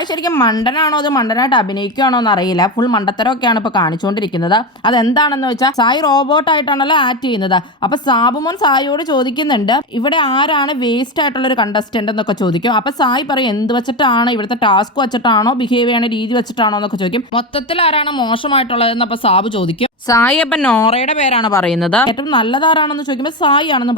സായി ശരിക്കും മണ്ടനാണോ അത് മണ്ടനായിട്ട് അഭിനയിക്കുകയാണോ എന്ന് അറിയില്ല. ഫുൾ മണ്ടത്തരമൊക്കെയാണ് ഇപ്പൊ കാണിച്ചുകൊണ്ടിരിക്കുന്നത്. അതെന്താണെന്ന് വെച്ചാൽ സായി റോബോട്ടായിട്ടാണല്ലോ ആക്ട് ചെയ്യുന്നത്. അപ്പൊ സാബുമോൻ സായിയോട് ചോദിക്കുന്നുണ്ട്, ഇവിടെ ആരാണ് വേസ്റ്റ് ആയിട്ടുള്ള ഒരു കണ്ടസ്റ്റന്റ് എന്നൊക്കെ ചോദിക്കും. അപ്പൊ സായി പറയും, എന്ത് വെച്ചിട്ടാണ്, ഇവിടുത്തെ ടാസ്ക് വെച്ചിട്ടാണോ, ബിഹേവ് ചെയ്യണ രീതി വെച്ചിട്ടാണോ എന്നൊക്കെ ചോദിക്കും. മൊത്തത്തിൽ ആരാണ് മോശമായിട്ടുള്ളതെന്ന് അപ്പൊ സാബു ചോദിക്കും. സായി അപ്പൊ നോറയുടെ പേരാണ് പറയുന്നത്. ഏറ്റവും നല്ലതാരാണെന്ന് ചോദിക്കുമ്പോൾ സായി ആണെന്ന്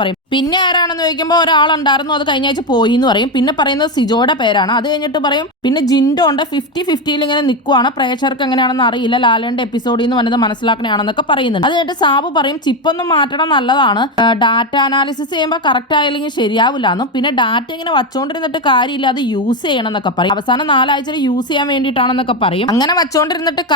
പറയും. പിന്നെ ആരാണെന്ന് ചോദിക്കുമ്പോൾ ഒരാളുണ്ടായിരുന്നു, അത് കഴിഞ്ഞ ആഴ്ച പോയി എന്ന് പറയും. പിന്നെ പറയുന്നത് സിജോയുടെ പേരാണ്. അത് കഴിഞ്ഞിട്ട് പറയും പിന്നെ ജിൻഡോ ഉണ്ട്, 50-50 ഇങ്ങനെ നിൽക്കുവാണ്, പ്രേക്ഷകർക്ക് എങ്ങനെയാണെന്ന് അറിയില്ല, ലാലേന്റെ എപ്പിസോഡിൽ നിന്ന് വന്നത് മനസ്സിലാക്കണയാണെന്നൊക്കെ പറയുന്നുണ്ട്. അത് കഴിഞ്ഞിട്ട് സാബു പറയും ചിപ്പൊന്നും മാറ്റണം, നല്ലതാണ്, ഡാറ്റ അനാലിസിസ് ചെയ്യുമ്പോൾ കറക്റ്റ് ആയില്ലെങ്കിൽ ശരിയാവില്ല എന്നും, പിന്നെ ഡാറ്റ ഇങ്ങനെ വച്ചോണ്ടിരുന്നിട്ട് കാര്യമില്ല, അത് യൂസ് ചെയ്യണം എന്നൊക്കെ പറയും. അവസാനം 4 ആഴ്ചയിൽ യൂസ് ചെയ്യാൻ വേണ്ടിയിട്ടാണെന്നൊക്കെ പറയും. അങ്ങനെ വച്ചോണ്ടിരുന്നിട്ട്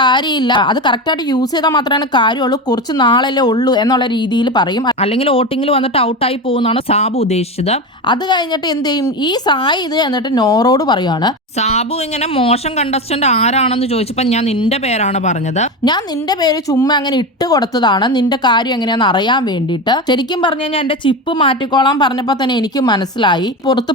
കാര്യമില്ല, അത് കറക്റ്റായിട്ട് യൂസ് ചെയ്താൽ മാത്രമേ കാര്യമുള്ളൂ, കുറച്ച് നാളല്ലേ ഉള്ളൂ എന്നുള്ള രീതിയിൽ പറയും. അല്ലെങ്കിൽ വോട്ടിങ്ങിൽ വന്നിട്ട് ഔട്ടായി പോകുന്നതാണ് സാബു ഉദ്ദേശിച്ചത്. അത് കഴിഞ്ഞിട്ട് എന്ത് ചെയ്യും, ഈ സായി ഇത് എന്നിട്ട് നോറോട് പറയുവാണ്, സാബു ഇങ്ങനെ മോശം കണ്ടസ്റ്റന്റ് ആരാണെന്ന് ചോദിച്ചപ്പോൾ ഞാൻ നിന്റെ പേരാണ് പറഞ്ഞത്, ഞാൻ നിന്റെ പേര് ചുമ്മാ അങ്ങനെ ഇട്ട് കൊടുത്തതാണ്, നിന്റെ കാര്യം എങ്ങനെയാണെന്ന് അറിയാൻ വേണ്ടിയിട്ട്. ശരിക്കും പറഞ്ഞു കഴിഞ്ഞാൽ എന്റെ ചിപ്പ് മാറ്റിക്കോളാൻ പറഞ്ഞപ്പോൾ തന്നെ എനിക്ക് മനസ്സിലായി പുറത്ത്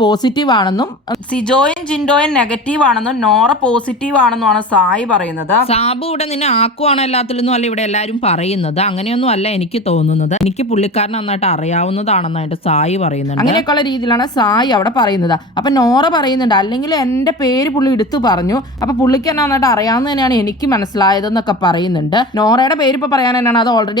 പോസിറ്റീവ് ആണെന്നും സിജോയും ജിൻഡോയും നെഗറ്റീവ് ആണെന്നും നോറ പോസിറ്റീവ് ആണെന്നുമാണ് സായി പറയുന്നത്. സാബു ഇവിടെ നിന്നെ ആക്കുവാണ് എല്ലാത്തിലൊന്നും അല്ല ഇവിടെ എല്ലാവരും പറയുന്നത്, അങ്ങനെയൊന്നും അല്ല എനിക്ക് തോന്നുന്നത്, എനിക്ക് പുള്ളിക്കാരൻ നന്നായിട്ട് അറിയാവുന്നതാണെന്നായിട്ട് സായി പറയുന്നുണ്ട്. അങ്ങനെയൊക്കെയുള്ള രീതിയിലാണ് സായി അവിടെ പറയുന്നത്. അപ്പൊ നോറ പറയുന്നുണ്ട്, അല്ലെങ്കിൽ എന്റെ പേര് പുള്ളി എടുത്തു പറഞ്ഞു, അപ്പൊ പുള്ളിക്ക് തന്നെ നന്നായിട്ട് അറിയാവുന്ന തന്നെയാണ് എനിക്ക് മനസ്സിലായതെന്നൊക്കെ പറയുന്നുണ്ട്. നോറയുടെ പേര് ഇപ്പൊ പറയാൻ തന്നെയാണ്, അത് ഓൾറെഡി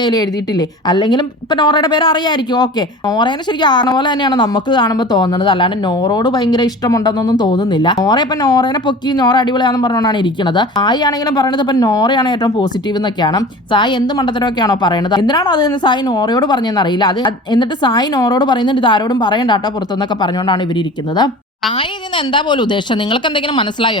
അതിൽ എഴുതിയിട്ടില്ലേ, അല്ലെങ്കിലും ഇപ്പൊ നോറയുടെ പേര് അറിയായിരിക്കും. ഓക്കെ, നോറേനെ ശരിക്കും ആണ പോലെ തന്നെയാണ് നമുക്ക് കാണുമ്പോൾ തോന്നുന്നത്, അല്ലാണ്ട് നോറോട് ഭയങ്കര ഇഷ്ടമുണ്ടെന്നൊന്നും തോന്നുന്നില്ല. നോറ ഇപ്പൊ നോറേനെ പൊക്കി നോറ അടിപൊളിയാണെന്ന് പറഞ്ഞുകൊണ്ടാണ് ഇരിക്കുന്നത്. സായി ആണെങ്കിലും പറയുന്നത് ഇപ്പൊ നോറയാണ് ഏറ്റവും പോസിറ്റീവ് എന്നൊക്കെയാണ്. സായി എന്ത് മണ്ടത്തരമൊക്കെയാണോ പറയുന്നത്, എന്തിനാണോ അത് സായി നോറയോട് പറഞ്ഞതെന്ന് അറിയില്ല. അത് എന്നിട്ട് സായി നോറോട് പറയുന്നുണ്ട് ഇത് ആരോടും പറയണ്ട കേട്ടോ പുറത്തുനിന്നൊക്കെ പറഞ്ഞുകൊണ്ടാണ് ഇവരിയ്ക്കുന്നത്. സായി ഇതിന് എന്താ പോലും ഉദ്ദേശം, നിങ്ങൾക്ക് എന്തെങ്കിലും മനസ്സിലായോ?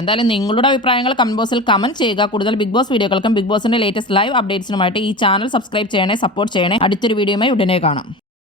എന്തായാലും നിങ്ങളുടെ അഭിപ്രായങ്ങൾ കമന്റ് ബോക്സിൽ കമന്റ് ചെയ്യുക. കൂടുതൽ ബിഗ് ബോസ് വീഡിയോകൾക്കും ബിഗ് ബോസിന്റെ ലേറ്റസ്റ്റ് ലൈവ് അപ്ഡേറ്റ്സിനുമായിട്ട് ഈ ചാനൽ സബ്സ്ക്രൈബ് ചെയ്യണേ, സപ്പോർട്ട് ചെയ്യണേ. അടുത്തൊരു വീഡിയോയുമായി ഉടനെ കാണാം.